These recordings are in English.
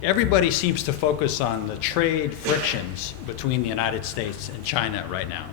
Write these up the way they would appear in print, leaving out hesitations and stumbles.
Everybody seems to focus on the trade frictions between the United States and China right now.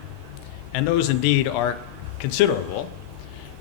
And those indeed are considerable,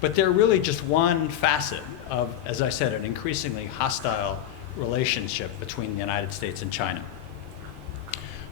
but they're really just one facet of, as I said, an increasingly hostile relationship between the United States and China.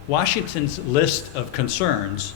Washington's list of concerns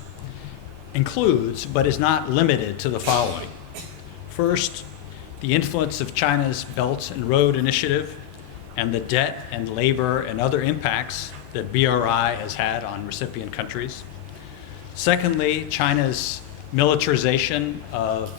includes, but is not limited to, the following. First, the influence of China's Belt and Road Initiative and the debt and labor and other impacts that BRI has had on recipient countries. Secondly, China's militarization of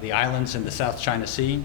the islands in the South China Sea.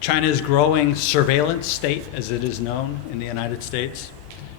China's growing surveillance state, as it is known in the United States,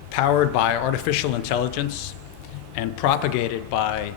powered by artificial intelligence and propagated by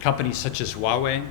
companies such as Huawei.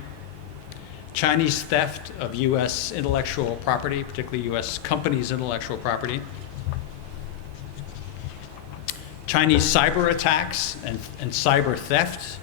Chinese theft of US intellectual property, particularly US companies' intellectual property. Chinese cyber attacks and cyber theft.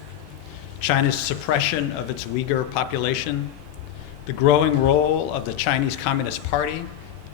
China's suppression of its Uyghur population. The growing role of the Chinese Communist Party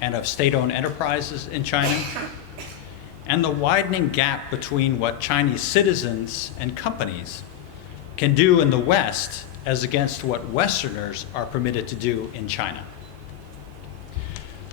and of state-owned enterprises in China. And the widening gap between what Chinese citizens and companies can do in the West as against what Westerners are permitted to do in China.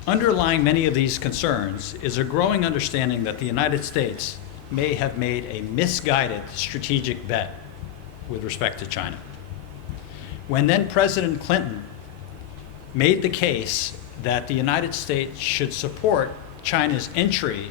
Underlying many of these concerns is a growing understanding that the United States may have made a misguided strategic bet with respect to China. When then President Clinton made the case that the United States should support China's entry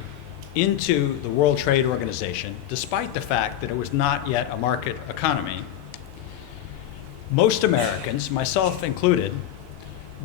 into the World Trade Organization, despite the fact that it was not yet a market economy, most Americans, myself included,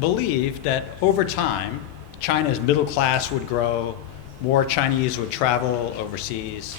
believed that over time, China's middle class would grow, more Chinese would travel overseas,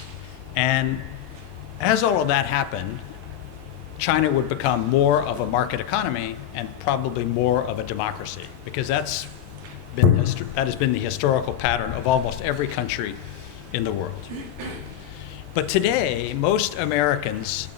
and as all of that happened, China would become more of a market economy and probably more of a democracy, because that has been the historical pattern of almost every country in the world. But today, most Americans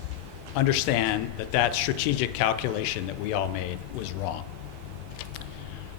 understand that that strategic calculation that we all made was wrong.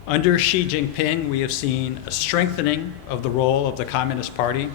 Under Xi Jinping, we have seen a strengthening of the role of the Communist Party,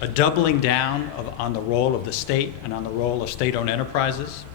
a doubling down on the role of the state and on the role of state-owned enterprises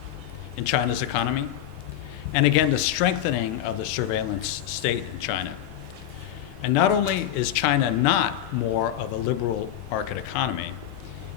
in China's economy, and again, the strengthening of the surveillance state in China. And not only is China not more of a liberal market economy,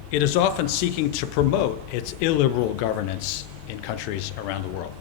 it is often seeking to promote its illiberal governance in countries around the world.